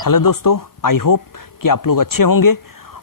Hello दोस्तों, I hope कि आप लोग अच्छे होंगे।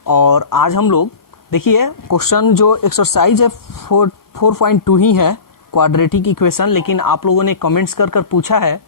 और आज हम लोग देखिए क्वेश्चन जो एक्सरसाइज है 4.2 ही है, क्वाड्रेटिक इक्वेशन, लेकिन आप लोगों ने कमेंट्स कर कर पूछा है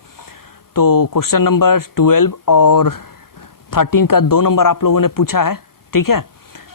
तो क्वेश्चन नंबर 12 और 13 का 2 नंबर आप लोगों ने पूछा है। ठीक है,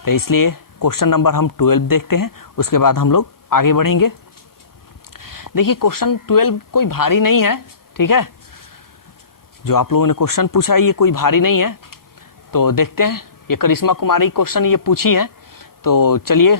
तो इसलिए क्वेश्चन नंबर हम 12 देखते हैं, उसके बाद हम लोग आगे बढ़ेंगे। देखिए क्वेश्चन 12 कोई भारी नहीं है। ठीक है, जो आप लोगों ने क्वेश्चन पूछा है ये कोई भारी नहीं है। तो देखते हैं, ये करिश्मा कुमारी क्वेश्चन ये पूछी है। तो चलिए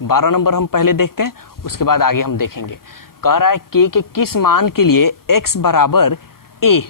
12 नंबर हम पहले देखते हैं, उसके बाद आगे हम देखेंगे। कह रहा है के किस मान के लिए x बराबर a,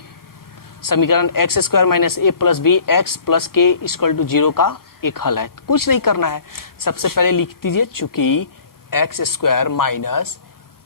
समीकरण x square minus A plus B x plus K equal to 0 का एक हल है। कुछ नहीं करना है, सबसे पहले लिख दीजिए चूंकि x square minus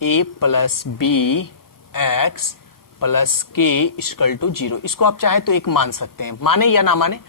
A plus B x plus K equal to 0, इसको आप चाहे तो एक मान सकते हैं, माने या ना माने।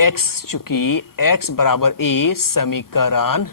x चूंकि x बराबर a समीकरण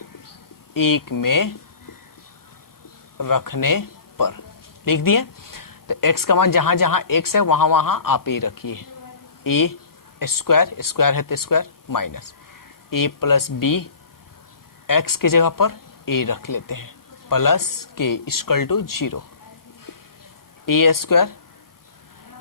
1 में रखने पर लिख दिए। तो x का मान जहां जहां x है वहां वहां आप a रखिए। a स्क्वायर, स्क्वायर है तो square, minus a plus B X की जगह पर a रख लेते हैं, plus K equal to 0। A square,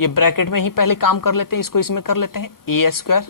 ये ब्रैकेट में ही पहले काम कर लेते हैं, इसको इसमें कर लेते हैं। ए स्क्वायर,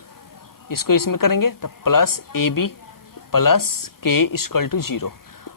इसको इसमें करेंगे तो plus A B plus K equal to 0।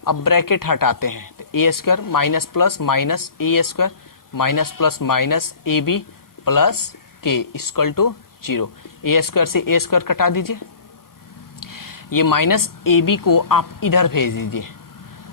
अब ब्रैकेट हटाते हैं तो A square minus plus minus A square minus plus minus A B plus K equal to 0। A square से ए स्क्वायर कटा दीजिए, ये माइनस ए बी को आप इधर भेज दीजिए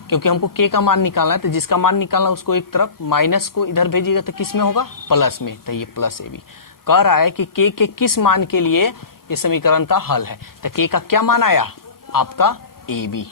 क्योंकि हमको के का मान निकालना है। तो जिसका मान निकालना है उसको एक तरफ, माइनस को इधर भेजिएगा तो किस में होगा, प्लस में। तो ये प्लस ए बी कह रहा है कि के किस मान के लिए ये समीकरण का हल है। तो के का क्या मान आया आपका ए बी,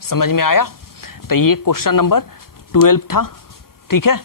समझ में आया। तो ये क्वेश्चन नंबर 12 था। ठीक है,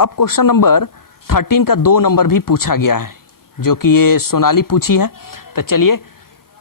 अब क्वेश्चन नंबर 13 का 2 नंबर भी पूछा गया है, जो कि ये सोनाली पूछी है। तो चलिए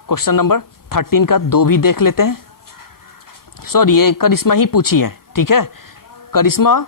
क्वेश्चन नंबर 13 का 2 भी देख लेते हैं। सॉरी, ये करिश्मा ही पूछी है। ठीक है, करिश्मा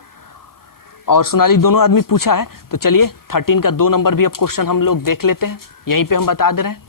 और सोनाली दोनों आदमी पूछा है। तो चलिए 13 का 2 नंबर भी अब क्वेश्चन हम लोग देख लेते हैं, यहीं पे हम बता दे रहे हैं।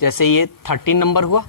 जैसे ये 13 नंबर हुआ,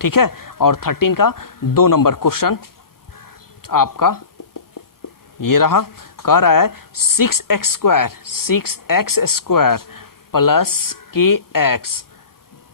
ठीक है, और 13 का 2 नंबर क्वेश्चन आपका ये रहा। कह रहा है 6x square plus K X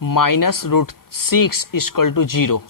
minus root 6 equal to 0।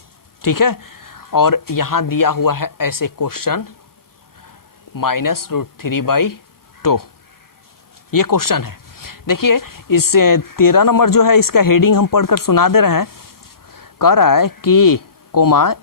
ठीक है, और यहां दिया हुआ है ऐसे क्वेश्चन -√3/2, ये क्वेश्चन है। देखिए इस 13 नंबर जो है इसका हेडिंग हम पढ़कर सुना दे रहे हैं। कह रहा है कि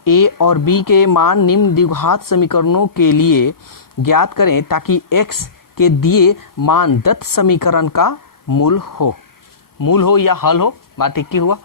ए और बी के मान निम्न द्विघात समीकरणों के लिए ज्ञात करें ताकि x के दिए मान दत्त समीकरण का मूल हो या हल हो, बात एक ही हुआ।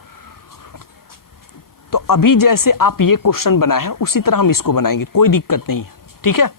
तो अभी जैसे आप ये क्वेश्चन बनाए हैं उसी तरह हम इसको बनाएंगे, कोई दिक्कत नहीं है। ठीक है,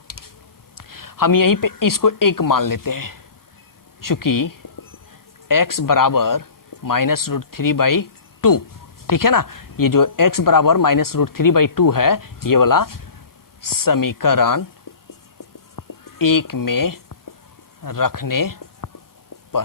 हम यहीं पे इसको एक मान लेते हैं चूंकि x बराबर -√3/2। ठीक है ना, ये जो x बराबर -√3/2 है ये वाला समीकरण 1 में रखने पर,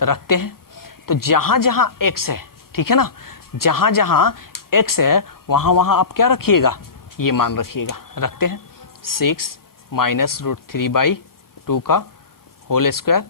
तो रखते हैं। तो जहां जहां x है, ठीक है ना, जहां जहां x है वहां वहां आप क्या रखिएगा, ये मान रखिएगा। रखते हैं 6 -√3/2 का whole square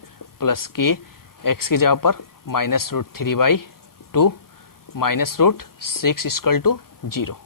plus K X की जगह पर -√3/2 -√6 equal to 0।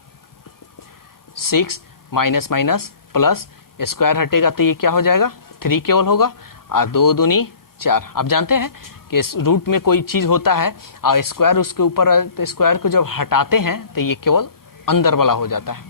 6 minus minus plus, square हटेगा तो ये क्या हो जाएगा, 3 केवल होगा, और 2 दूनी 4। आप जानते हैं कि रूट में कोई चीज होता है और स्क्वायर उसके ऊपर, तो स्क्वायर को जब हटाते हैं तो ये केवल अंदर वाला हो जाता है।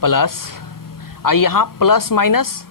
प्लस, और यहां प्लस माइनस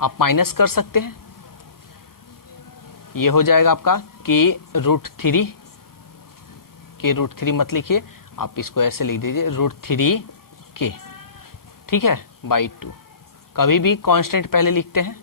आप माइनस कर सकते हैं, ये हो जाएगा आपका के √3 मत लिखिए, आप इसको ऐसे लिख दीजिए √3 के, ठीक है, /2। कभी भी कांस्टेंट पहले लिखते हैं,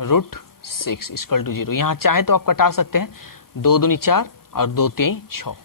√6 इक्वल टू 0। यहां चाहे तो आप कटा सकते हैं, 2 दूनी 4 और 2 3 6।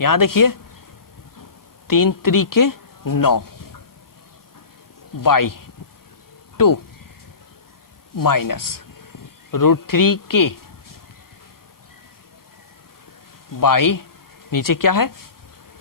यहां देखिए 3 3 9 /2 माइनस √3k बाई नीचे क्या है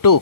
2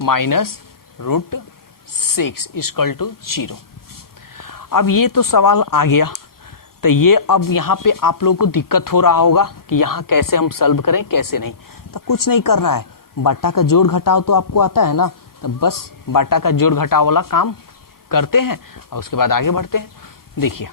माइनस √6 इक्वल टू 0। अब ये तो सवाल आ गया, तो ये अब यहाँ पे आप लोगों को दिक्कत हो रहा होगा कि यहाँ कैसे हम सॉल्व करें कैसे नहीं। तो कुछ नहीं कर रहा है, बट्टा का जोड़ घटाव तो आपको आता है ना, तो बस बट्टा का जोड़ घटाव वाला काम करते हैं और उसके बाद आगे बढ़ते हैं। देखिए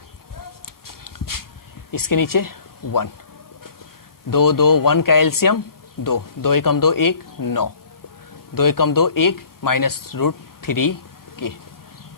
इसके नीचे 1 2 2 1 का एलसीएम 2 2 एकम 2 1 9 2 एकम 2 1 माइनस √3k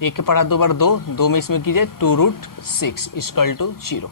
1 के पढ़ा 2 बार 2 2 में इसमें कीजिए 2√6 equal to 0।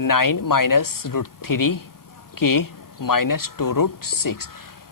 9 minus √3k minus 2√6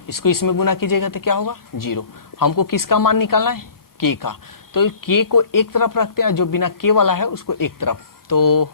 इसको इसमें गुना कीजिएगा तो क्या होगा 0। हमको किसका मान निकालना है k का, तो k को एक तरफ रखते हैं, जो बिना k वाला है उसको एक तरफ, तो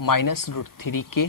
माइनस √3k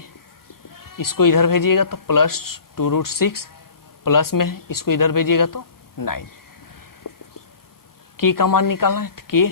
इसको इधर भेजिएगा तो प्लस 2√6 प्लस में इसको इधर भेजिएगा तो 9। k का मान निकालना है, k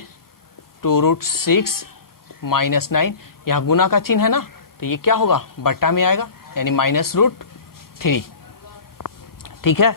2√6 माइनस 9, यहाँ गुना का चिन्ह है ना, तो ये क्या होगा बट्टा में आएगा यानी माइनस √3। ठीक है,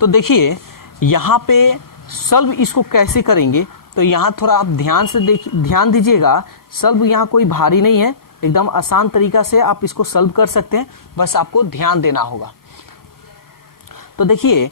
तो देखिए यहाँ पे सॉल्व इसको कैसे करेंगे, तो यहाँ थोड़ा आप ध्यान दीजिएगा। सॉल्व यहाँ कोई भारी नहीं है, एकदम आसान तरीका से आप इसको सॉल्व कर सकते हैं, बस आपको ध्यान देना होगा। तो देखिए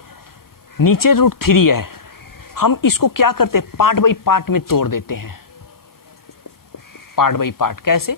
नीचे √3 है, हम इसको क्या करते हैं पार्ट बाई पार्ट में तोड़ देते हैं, पार्ट बाई पार्ट। कैसे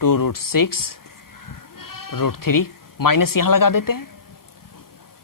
2√6 √3 माइनस यहां लगा देते हैं,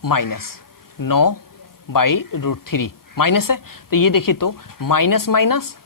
माइनस 9 बाई √3 माइनस है, तो ये देखिए तो माइनस माइनस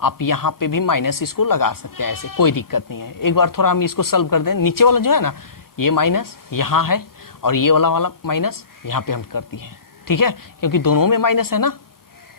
आप यहां पे भी माइनस इसको लगा सकते हैं, ऐसे कोई दिक्कत नहीं है। एक बार थोड़ा हम इसको सॉल्व कर दें, नीचे वाला जो है ना ये माइनस यहां है और ये वाला माइनस यहां पे हम करती है, ठीक है, क्योंकि दोनों में माइनस है ना,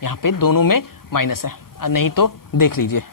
यहाँ पे दोनों में माइनस है। नहीं तो देख लीजिए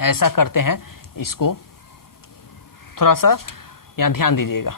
ऐसा करते हैं, इसको थोड़ा सा यहाँ ध्यान दीजिएगा,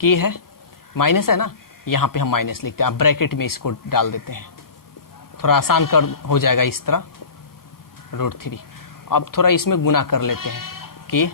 k है माइनस है ना, यहाँ पे हम माइनस लिखते हैं, ब्रैकेट में इसको डाल देते हैं, थोड़ा आसान कर हो जाएगा इस तरह √3। अब थोड़ा इसमें गुना कर लेते हैं, k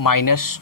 minus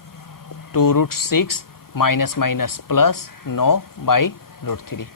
2√6 minus minus plus 9 by √3,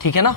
ठीक है ना।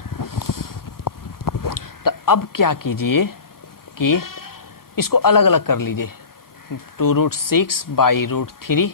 तो अब क्या कीजिए कि इसको अलग अलग कर लीजिए, 2√6 बाई √3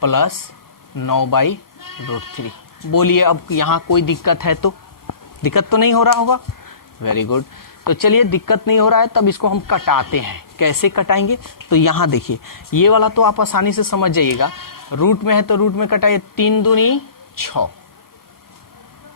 प्लस 9 बाई √3। बोलिए अब यहाँ कोई दिक्कत है तो, दिक्कत तो नहीं हो रहा होगा, वेरी गुड। तो चलिए दिक्कत नहीं हो रहा है, तब इसको हम कटाते हैं। कैसे कटाएंगे, तो यहाँ देखिए ये वाला तो आप आसानी से समझ जाइएगा, रूट में है तो रूट में कटाइए, 3 दूनी 6,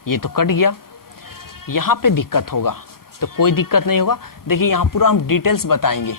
ये तो कट गया। यहाँ पे दिक्कत होगा तो कोई दिक्कत नहीं होगा, देखिए यहाँ पूरा हम डिटेल्स बताएंगे,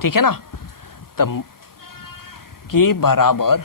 ठीक है ना। तब के बराबर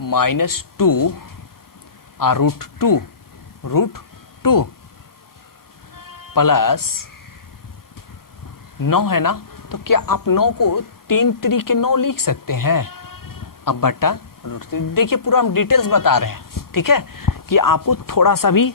-2 और √2 प्लस 9 है ना, तो क्या आप 9 को 3 3 के 9 लिख सकते हैं, अब बट्टा √3। देखिए पूरा हम डिटेल्स बता रहे हैं, ठीक है, कि आपको थोड़ा सा भी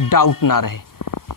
डाउट ना रहे,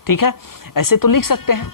ठीक है, ऐसे तो लिख सकते हैं।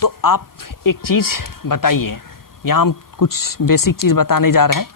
तो आप एक चीज बताइए, यहाँ हम कुछ बेसिक चीज बताने जा रहे हैं।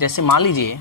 जैसे मान लीजिए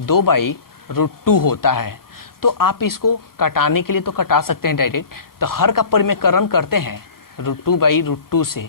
2 बाई √2 होता है, तो आप इसको कटाने के लिए तो कटा सकते हैं डायरेक्ट, तो हर का परिमेयकरण करते हैं √2 बाई √2 से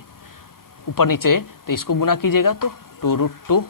ऊपर नीचे, तो इसको गुना कीजिएगा तो 2√2,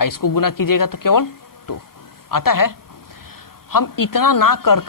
इसको गुना कीजिएगा तो केवल 2 आता है। हम इतना ना कर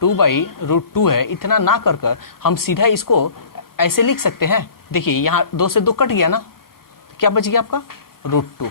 2 बाई √2 है, इतना ना कर हम सीधा इसको ऐसे लिख सकते हैं। देखिए यहाँ 2 से 2 कट गया ना, तो क्या बच गया आपका √2,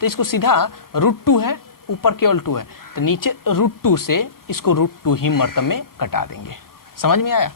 तो इसको सीधा √2 है, ऊपर केवल 2 है, तो नीचे √2 से इसको √2 ही मर्तब में कटा देंगे। समझ में आया,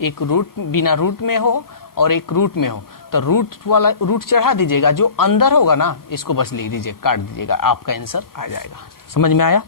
एक रूट बिना रूट में हो और एक रूट में हो, तो रूट वाला रूट चढ़ा दीजिएगा, जो अंदर होगा ना इसको बस लिख दीजिए, काट दीजिएगा, आपका आंसर आ जाएगा। समझ में आया,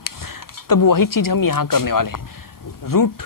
तब वही चीज हम यहाँ करने वाले हैं। रूट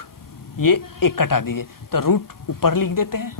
ये एक कटा दीजिए, तो रूट ऊपर लिख देते हैं,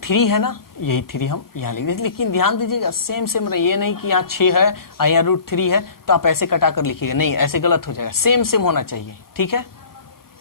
3 है ना, यही 3 हम यहाँ लिख देते, लेकिन ध्यान दीजिएगा सेम रहे, ये नहीं कि यहाँ 6 है और यहाँ √3 है तो आप ऐसे कटा कर लिखिएगा, नहीं ऐसे गलत हो जाएगा, सेम होना चाहिए, ठीक है।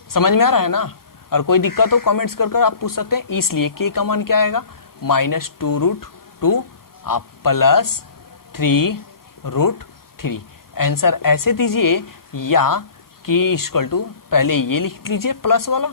समझ में आ रहा है ना? और कोई दिक्कत हो कमेंट्स कर आप पूछ सकते हैं। इसलिए k का मान क्या आएगा, -2√2 आप प्लस 3√3। आंसर ऐसे दीजिए, या k इक्वल टू पहले ये लिख लीजिए प्लस वाला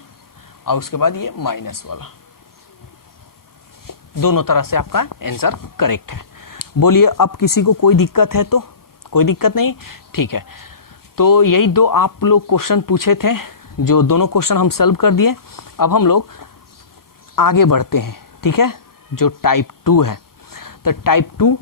और उसके बाद ये माइनस वाला। दोनों तरह से आपका आंसर करेक्ट है। बोलिए अब किसी को कोई दिक्कत है तो? कोई दिक्कत नहीं, ठीक है। तो यही दो आप लोग क्वेश्चन पूछे थे, जो दोनों क्वेश्चन हम सॉल्व कर दिए। अब हम लोग आगे बढ़ते हैं, ठीक है, जो टाइप 2 है। तो टाइप 2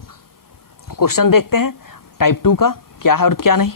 क्वेश्चन देखते हैं, टाइप 2 का क्या है और क्या नहीं।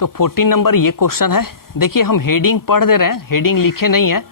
तो 14 नंबर ये क्वेश्चन है। देखिए हम हेडिंग पढ़ दे रहे हैं, हेडिंग लिखे नहीं है।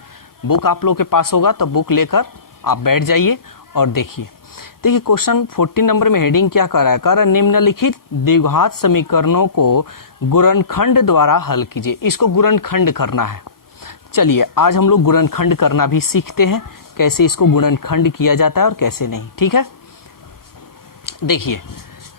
बुक आप लोग के पास होगा तो बुक लेकर आप बैठ जाइए और देखिए। देखिए क्वेश्चन 14 नंबर में हेडिंग क्या कर रहा है, कह रहा है निम्नलिखित द्विघात समीकरणों को गुणनखंड द्वारा हल कीजिए। इसको गुणनखंड करना है। चलिए आज हम लोग गुणनखंड करना भी सीखते हैं, कैसे इसको गुणनखंड किया जाता है और कैसे नहीं, ठीक है। देखिए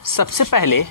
सबसे पहले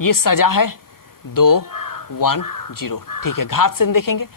ये सजा है 2 1 0, ठीक है। घात से देखेंगे,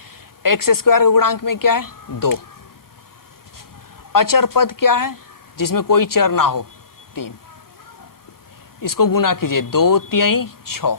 x स्क्वायर के गुणांक में क्या है 2। अचर पद क्या है जिसमें कोई चर ना हो 3। इसको गुना कीजिए 2 3 6,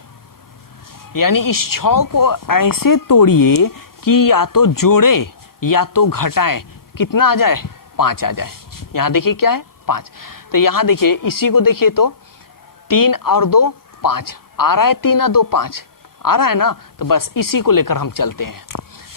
यानी इस 6 को ऐसे तोड़िए कि या तो जोड़े या तो घटाएं, कितना आ जाए 5 आ जाए। यहां देखिए क्या है 5। तो यहां देखिए इसी को देखिए तो 3 और 2 5 आ रहा है, 3 और 2 5 आ रहा है ना। तो बस इसी को लेकर हम चलते हैं।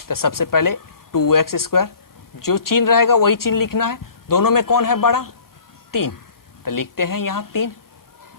तो सबसे पहले 2x स्क्वायर, जो चिन्ह रहेगा वही चिन्ह लिखना है। दोनों में कौन है बड़ा 3, तो लिखते हैं यहाँ 3।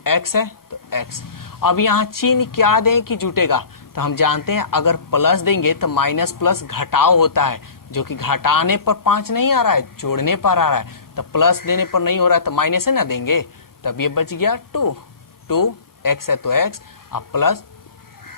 x है तो x। अब यहाँ चिन्ह क्या दें कि जुटेगा, तो हम जानते हैं अगर प्लस देंगे तो माइनस प्लस घटाव होता है, जो कि घटाने पर 5 नहीं आ रहा है, जोड़ने पर आ रहा है। तो प्लस देने पर नहीं हो रहा है तो माइनस है ना देंगे, तब ये बच गया 2 x है तो x, अब प्लस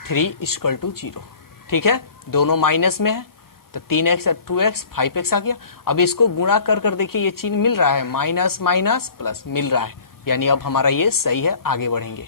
3 इक्वल टू 0, ठीक है। दोनों माइनस में है तो 3x और 2x 5x आ गया। अब इसको गुणा कर कर देखिए ये चिन्ह मिल रहा है, माइनस माइनस प्लस मिल रहा है, यानी अब हमारा ये सही है। आगे बढ़ेंगे,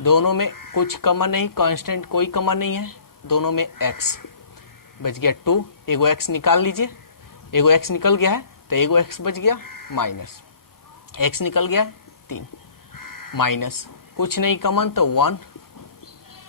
दोनों में कुछ कॉमन नहीं, कांस्टेंट कोई कॉमन नहीं है, दोनों में x बच गया 2। एगो x निकाल लीजिए, एगो x निकल गया है तो एगो x बच गया माइनस, x निकल गया 3 माइनस, कुछ नहीं कॉमन तो 1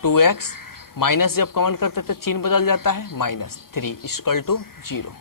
2x माइनस, जब कॉमन करते तो चिन्ह बदल जाता है, -3 equal to 0।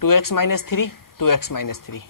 2x minus 3 2x minus 3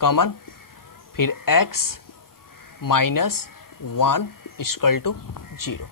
common, फिर x माइनस 1 इक्वल टू 0।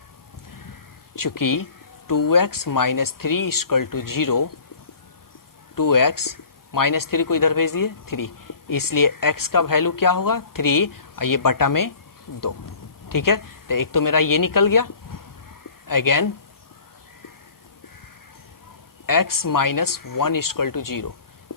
चूंकि 2x minus 3 equal to 0, 2x minus 3 को इधर भेज दिए 3, इसलिए x का वैल्यू क्या होगा 3 और ये बटा में 2, ठीक है। तो एक तो मेरा ये निकल गया, again x minus 1 equal to 0,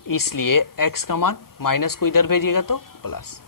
इसलिए x का मान माइनस को इधर भेजिएगा तो प्लस,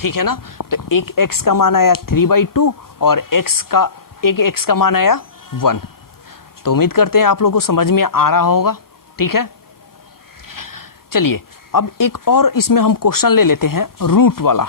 ठीक है ना। तो एक x का मान आया 3/2 और एक x का मान आया 1। तो उम्मीद करते हैं आप लोगों को समझ में आ रहा होगा, ठीक है। चलिए अब एक और इसमें हम क्वेश्चन ले लेते हैं रूट वाला,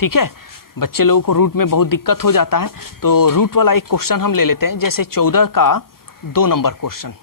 ठीक है। बच्चे लोगों को रूट में बहुत दिक्कत हो जाता है, तो रूट वाला एक क्वेश्चन हम ले लेते हैं, जैसे 14 का 2 नंबर क्वेश्चन,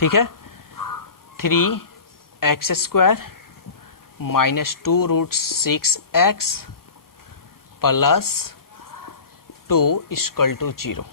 ठीक है। 3x square minus 2√6x plus 2 equal to 0,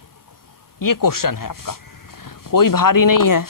ये क्वेश्चन है आपका। कोई भारी नहीं है,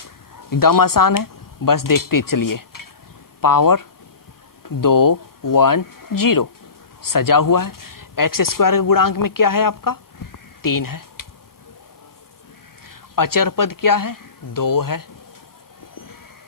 एकदम आसान है, बस देखते चलिए। पावर 2 1 0 सजा हुआ है। एक्स स्क्वायर के गुणांक में क्या है आपका 3 है। अचर पद क्या है 2 है।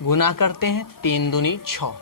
गुना करते हैं 3 दूनी 6,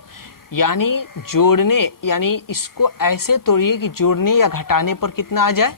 यानी जोड़ने, यानी इसको ऐसे तोड़िए कि जोड़ने या घटाने पर कितना आ जाए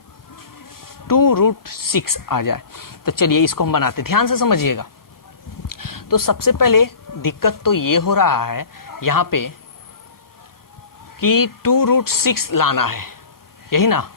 2√6 आ जाए। तो चलिए इसको हम बनाते, ध्यान से समझिएगा। तो सबसे पहले दिक्कत तो ये हो रहा है यहाँ पे कि 2√6 लाना है, यही ना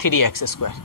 3x स्क्वायर,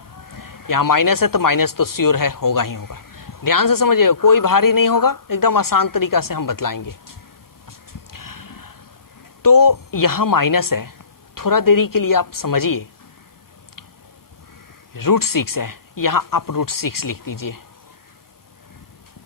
यहाँ माइनस है तो माइनस तो श्योर है, होगा ही होगा। ध्यान से समझिएगा, कोई भारी नहीं होगा, एकदम आसान तरीका से हम बतलाएंगे। तो यहां माइनस है, थोड़ा देरी के लिए आप समझिए। √6 है, यहां आप √6 लिख दीजिए,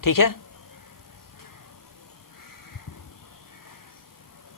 ठीक है।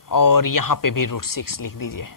और यहां पे भी √6 लिख दीजिए,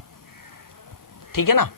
ठीक है ना।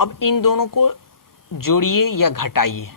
अब इन दोनों को जोड़िए या घटाइए।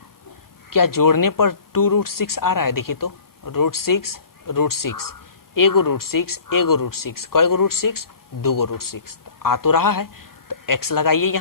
क्या जोड़ने पर 2√6 आ रहा है? देखिए तो √6 √6, एगो √6 एगो √6, कईगो √6? 2 √6, तो आ तो रहा है। तो x लगाइए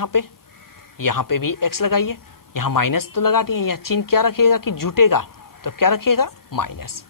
यहाँ पे भी x लगाइए। यहाँ माइनस तो लगा दिए, यहाँ चिन्ह क्या रखिएगा कि जुटेगा, तो क्या रखिएगा? माइनस।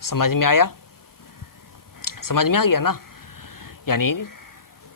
समझ में आया? समझ में आ गया ना। यानी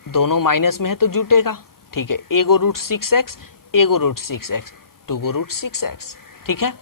दोनों माइनस में है तो जुटेगा, ठीक है। एगो √6x एगो √6x, 2 √6x, ठीक है।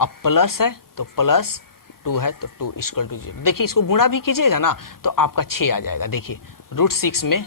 अब प्लस है तो प्लस 2 है तो 2 = 0। देखिए इसको गुणा भी कीजिएगा ना तो आपका 6 आ जाएगा। देखिए √6 में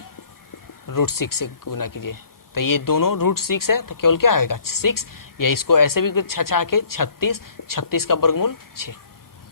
√6 से गुना कीजिए तो ये दोनों √6 है तो केवल क्या आएगा? 6, या इसको ऐसे भी छछा के 36 का वर्गमूल 6।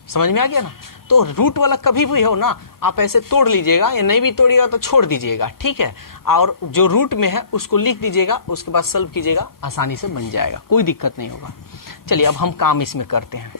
समझ में आ गया ना। तो रूट वाला कभी भी हो ना, आप ऐसे तोड़ लीजिएगा, या नहीं भी तोड़िएगा तो छोड़ दीजिएगा, ठीक है। और जो रूट में है उसको लिख दीजिएगा, उसके बाद सॉल्व कीजिएगा, आसानी से बन जाएगा, कोई दिक्कत नहीं होगा। चलिए अब हम काम इसमें करते हैं।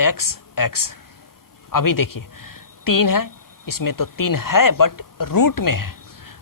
x अभी देखिए 3 है, इसमें तो 3 है बट रूट में है,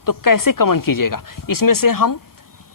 तो कैसे कॉमन कीजिएगा? इसमें से हम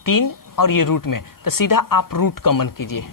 3 और ये रूट में, तो सीधा आप रूट कॉमन कीजिए।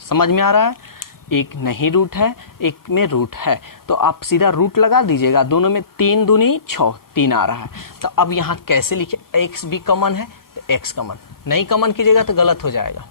समझ में आ रहा है? एक नहीं रूट है, एक में रूट है, तो आप सीधा रूट लगा दीजिएगा। दोनों में 3 दूनी 6, 3 आ रहा है। तो अब यहाँ कैसे लिखे? x भी कॉमन है तो x कॉमन, नहीं कॉमन कीजिएगा तो गलत हो जाएगा।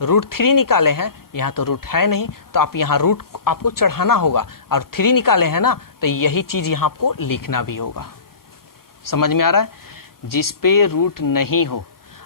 √3 निकाले हैं, यहाँ तो रूट है नहीं, तो आप यहाँ रूट आपको चढ़ाना होगा, और 3 निकाले हैं ना, तो यही चीज यहाँ आपको लिखना भी होगा। समझ में आ रहा है? जिस पे रूट नहीं हो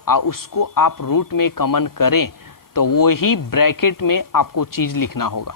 और उसको आप रूट में कॉमन करें तो वो ही ब्रैकेट में आपको चीज लिखना होगा।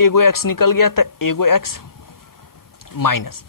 एगो x निकल गया तो एगो x माइनस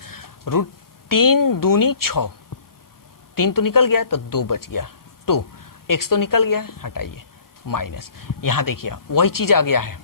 √3 दूनी 6, 3 तो निकल गया तो 2 बच गया, 2 x तो निकल गया है, हटाइए माइनस। यहां देखिए वही चीज आ गया है,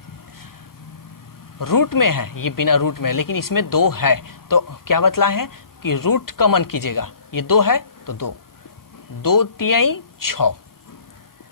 रूट में है, ये बिना रूट में, लेकिन इसमें 2 है, तो क्या बतला है कि रूट कॉमन कीजिएगा। ये 2 है तो 2 3 6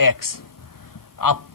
x, आप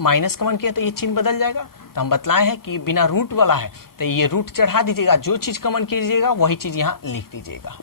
माइनस कॉमन किया तो ये चिन्ह बदल जाएगा। तो हम बतलाए हैं कि बिना रूट वाला है तो ये रूट चढ़ा दीजिएगा, जो चीज कॉमन कीजिएगा वही चीज यहाँ लिख दीजिएगा।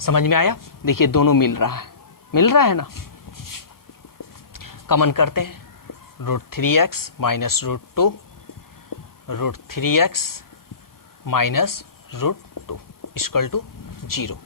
समझ में आया? देखिए दोनों मिल रहा है ना। कॉमन करते हैं, √3x माइनस √2, √3x माइनस √2 = 0।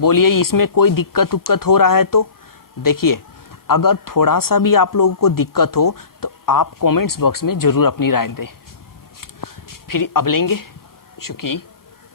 बोलिए इसमें कोई दिक्कत हो रहा है तो? देखिए अगर थोड़ा सा भी आप लोगों को दिक्कत हो तो आप कमेंट्स बॉक्स में जरूर अपनी राय दें। फिर अब लेंगे, चूंकि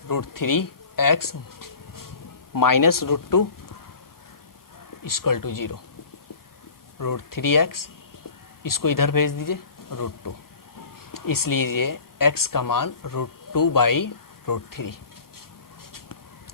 √3x माइनस √2 = 0, √3x इसको इधर भेज दीजिए √2, इसलिए ये x का मान √2/√3।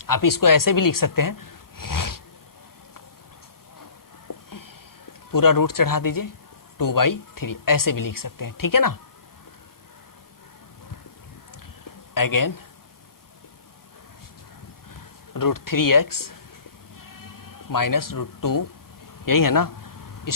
आप इसको ऐसे भी लिख सकते हैं, पूरा रूट चढ़ा दीजिए 2/3, ऐसे भी लिख सकते हैं, ठीक है ना। अगेन √3x माइनस √2, यही है ना, =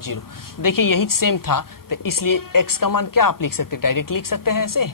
0। देखिए यही सेम था, तो इसलिए x का मान क्या आप लिख सकते हैं? डायरेक्ट लिख सकते हैं ऐसे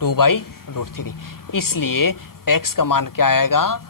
2/√3। इसलिए x का मान क्या आएगा?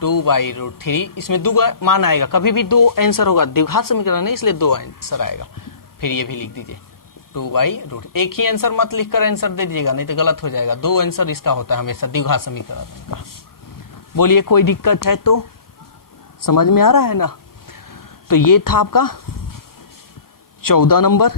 2/√3। इसमें 2 मान आएगा, कभी भी 2 आंसर होगा, द्विघात समीकरण है इसलिए 2 आंसर आएगा। फिर ये भी लिख दीजिए 2/√, एक ही आंसर मत लिखकर आंसर दे दीजिएगा, नहीं तो गलत हो जाएगा। 2 आंसर इसका होता है हमेशा द्विघात समीकरण का। बोलिए कोई दिक्कत है तो? समझ में आ रहा है ना। तो ये था आपका 14 नंबर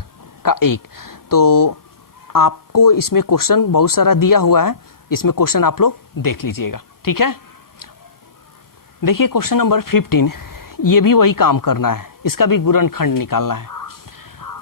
का एक। तो आपको इसमें क्वेश्चन बहुत सारा दिया हुआ है, इसमें क्वेश्चन आप लोग देख लीजिएगा, ठीक है। देखिए क्वेश्चन नंबर 15, ये भी वही काम करना है, इसका भी गुणनखंड निकालना है।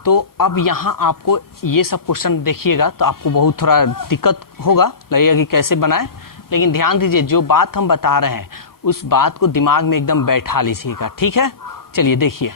तो अब यहाँ आपको ये सब क्वेश्चन देखिएगा तो आपको बहुत थोड़ा दिक्कत होगा, लगेगा कि कैसे बनाए, लेकिन ध्यान दीजिए जो बात हम बता रहे हैं उस बात को दिमाग में एकदम बैठा लीजिएगा, ठीक है। चलिए देखिए,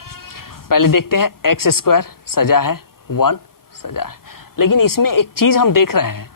पहले देखते हैं x² सजा है, 1 सजा है, लेकिन इसमें एक चीज हम देख रहे हैं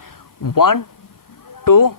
1 2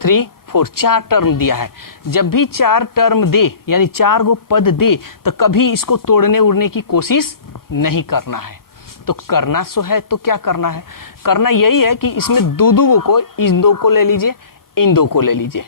3 4 4 टर्म दिया है। जब भी 4 टर्म दे यानी 4 गो पद दे तो कभी इसको तोड़ने उड़ने की कोशिश नहीं करना है। तो करना सो है तो क्या करना है, करना यही है कि इसमें दो दो को, इन दो को ले लीजिए, इन दो को ले लीजिए,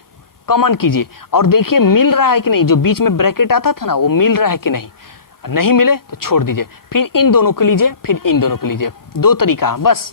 कॉमन कीजिए और देखिए मिल रहा है कि नहीं। जो बीच में ब्रैकेट आता था ना वो मिल रहा है कि नहीं, नहीं मिले तो छोड़ दीजिए। फिर इन दोनों को लीजिए, फिर इन दोनों को लीजिए। दो तरीका बस,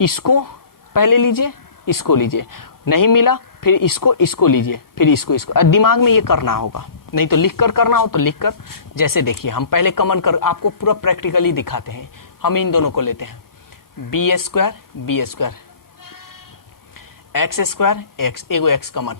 इसको पहले लीजिए, इसको लीजिए, नहीं मिला फिर इसको लीजिए, फिर इसको। दिमाग में ये करना होगा, नहीं तो लिख कर करना हो तो लिख कर। जैसे देखिए हम पहले कॉमन कर आपको पूरा प्रैक्टिकली दिखाते हैं। हम इन दोनों को लेते हैं, B square X square X, एगो एक्स कॉमन,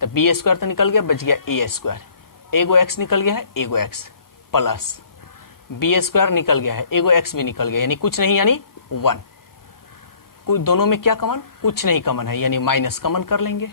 तो बी स्क्वायर तो निकल गया, बच गया ए स्क्वायर, एगो एक्स निकल गया है, एगो एक्स प्लस बी स्क्वायर निकल गया है, एगो एक्स भी निकल गया, यानी कुछ नहीं यानी 1। कुछ दोनों में क्या कॉमन, कुछ नहीं कॉमन है यानी माइनस कॉमन कर लेंगे।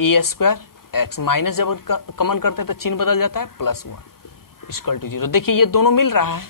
ए स्क्वायर एक्स माइनस जब कॉमन करते हैं तो चिन्ह बदल जाता है, +1 इक्वल टू 0। देखिए ये दोनों मिल रहा है,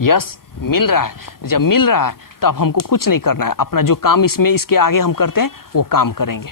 यस मिल रहा है। जब मिल रहा है तो अब हमको कुछ नहीं करना है, अपना जो काम इसमें इसके आगे हम करते हैं वो काम करेंगे।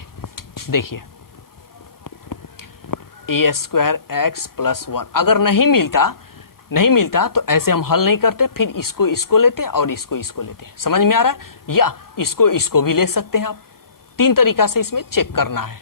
देखिए ए स्क्वायर एक्स +1, अगर नहीं मिलता तो ऐसे हम हल नहीं करते, फिर इसको लेते हैं और इसको लेते हैं। समझ में आ रहा है, या इसको भी ले सकते हैं आप। 3 तरीका से इसमें चेक करना है।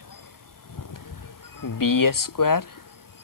बी स्क्वायर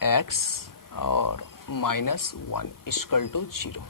एक्स और -1 इक्वल टू 0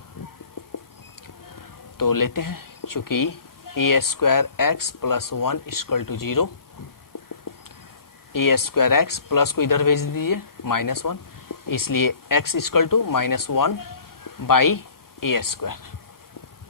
तो लेते हैं, चूंकि A square X +1 equal to 0, A square X plus को इधर भेज दीजिए -1, इसलिए x equal to -1 by A square.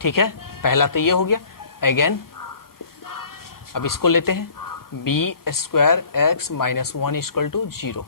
ठीक है, पहला तो ये हो गया। अगेन अब इसको लेते हैं, B square X -1 equal to 0,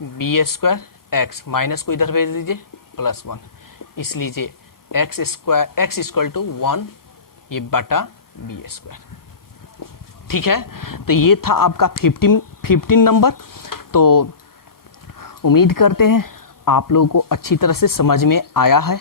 B square X minus को इधर भेज दीजिए +1, इसलिए X square X equal to 1 ये बटा बी स्क्वायर। ठीक है, तो ये था आपका 15 नंबर। तो उम्मीद करते हैं आप लोगों को अच्छी तरह से समझ में आया है।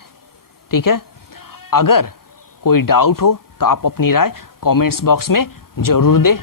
ठीक है, अगर कोई डाउट हो तो आप अपनी राय कमेंट्स बॉक्स में जरूर दें।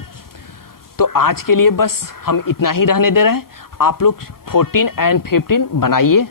तो आज के लिए बस हम इतना ही रहने दे रहे हैं। आप लोग 14 और 15 बनाइए,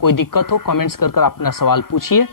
कोई दिक्कत हो कमेंट्स कर अपना सवाल पूछिए।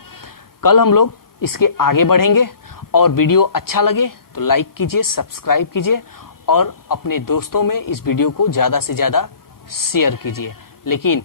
कल हम लोग इसके आगे बढ़ेंगे, और वीडियो अच्छा लगे तो लाइक कीजिए, सब्सक्राइब कीजिए और अपने दोस्तों में इस वीडियो को ज़्यादा से ज़्यादा शेयर कीजिए। लेकिन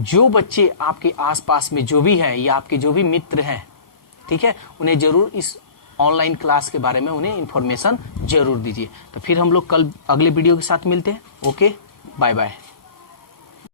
जो बच्चे आपके आसपास में जो भी हैं या आपके जो भी मित्र हैं, ठीक है, उन्हें जरूर इस ऑनलाइन क्लास के बारे में उन्हें इन्फॉर्मेशन जरूर दीजिए। तो फिर हम लोग कल अगले वीडियो के साथ मिलते हैं। Okay, bye bye.